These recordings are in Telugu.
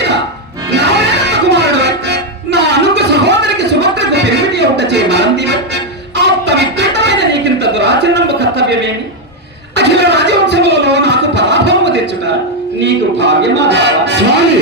వచ్చిన నా మేనత్త కుమారుడు నా అనుక సహోదరికి సుభద్రకు పెరిమిటి ఉంటచే మరందివ ఆప్త విద్యుట్టమైన నీకింత దురాచరణము కర్తవ్యమేమి? అఖిల రాజవంశములలో నాకు పరాభవము తెచ్చుట నీకు భావ్యమా బావా? స్వామి,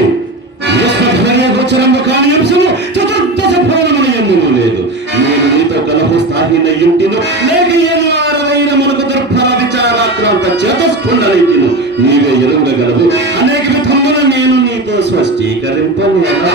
గోచరము కాని అంశము చతుర్దశ భవనమును లేదు. నేను నీతో కలహు స్థాయిన ఇంటిను లేక ఏను ఆరవైన మనకు దుర్భర విచారాక్రాంత చేతస్ఫుండలింటిను నీవే ఎరుగగలవు. అనేక విధమున నేను నీతో స్పష్టీకరింపలేదా?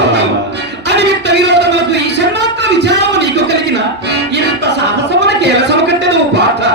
అనిమిత్త విరోధములకు ఈ షణ్మాత్ర విచారము నీకు కలిగిన ఇంత సాహసమున కేలసము కంటే నువ్వు పాత్ర.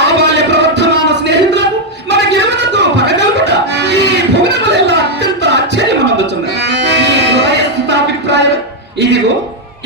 ఆ బాల్య ప్రవర్తమాన స్నేహితులకు మన గిరువులకు పగగలుగుట ఈ భువనములెల్లా అత్యంత ఆశ్చర్యమనందుచున్నది. ఈ హృదయ స్థితాభిప్రాయం ఇదిగో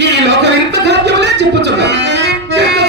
ఈ లోక విరుద్ధ కార్యములే చెప్పుచున్నది.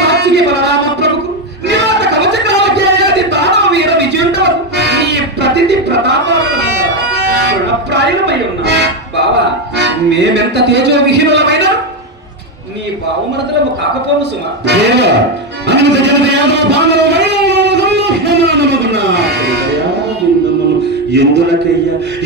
సాక్షికి బలరామ ప్రభుకు నివాత కవచకాలకేది దానవ వీర విజయుండవకు నీ ప్రతిథి ప్రతాపాలమై ఉన్నా బావా. మేమెంత తేజో విహీనులమైన నీ బావమరదలము కాకపోను సుమా.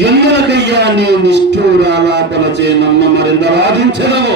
ఎందులకయ్యా నీ నిష్ఠూరాలాపనచే నమ్మ మరింద వాదించదవు.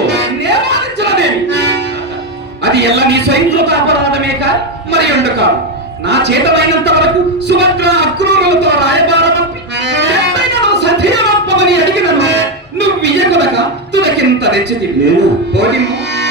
అది ఎల్ల నీ స్వయంకృత అపరాధమే కాదు మరి ఉండు కాదు. నా చేతమైనంత వరకు సుభద్ర అక్రూరులతో రాయబార పంపి సత్యమని అడిగినను నువ్వు ఇయ్యకొనక తుదకింత తెచ్చితివి.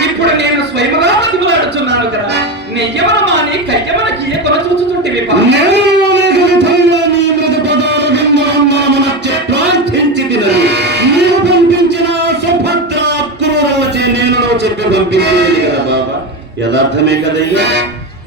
ఇప్పుడు నేను స్వయముగా బతిమలాడుచున్నాను కదా. నెయ్యమన మాని కయ్యమనకి కొన చూచుతుంటివి. నీవు పంపించిన సుభద్ర అక్రూరులచే నేను చెప్పి పంపించేది కదా బాబా. యథార్థమే కదయ్యా.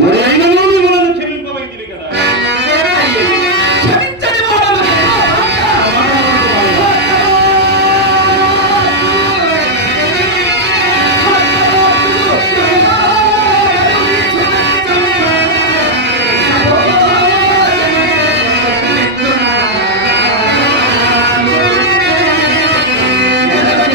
మరి అయినా మనం క్షమింపవైతివి కదా.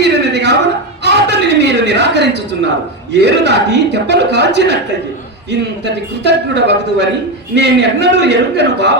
తీరనిది కావున అతనిని మీరు నిరాకరించుతున్నారు. ఏరు దాటి తెప్పలు కాల్చినట్లయి ఇంతటి కృతజ్ఞుడ భక్తువని నేను ఎన్నడూ ఎరుగను బావ.